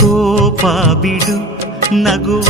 ಕೋಪ ಬಿಡು ನಗುವ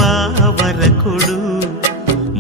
ವರ ಕೊಡು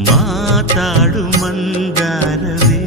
ಮಾತಾಡು ಮಂದಾರವೇ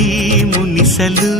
ಈ ಮುನಿಸಲು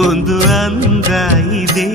ಒಂದು ಅಂದ ಇದೆ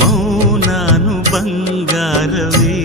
ಮೌನಾನು ಬಂಗಾರವೇ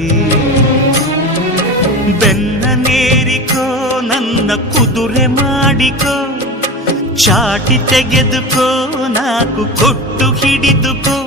ಬೆನ್ನ ನೇರಿಕೋ ನನ್ನ ಕುದುರೆ ಮಾಡಿಕೋ ಚಾಟಿ ತೆಗೆದುಕೋ ನಾಕು ಕೊಟ್ಟು ಹಿಡಿದುಕೋ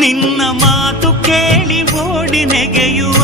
ನಿನ್ನ ಮಾತು ಕೇಳಿ ಓಡಿ ನೆಗೆಯುವ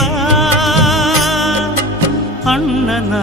ಅಣ್ಣನ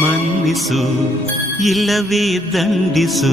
ಮನ್ನಿಸು ಇಲ್ಲವೇ ದಂಡಿಸು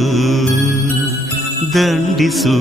ದಂಡಿಸು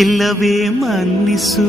ಇಲ್ಲವೇ ಮನ್ನಿಸು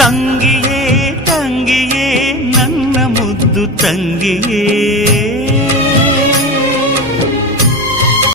ತಂಗಿಯೇ ತಂಗಿಯೇ ನನ್ನ ಮುದ್ದು ತಂಗಿಯೇ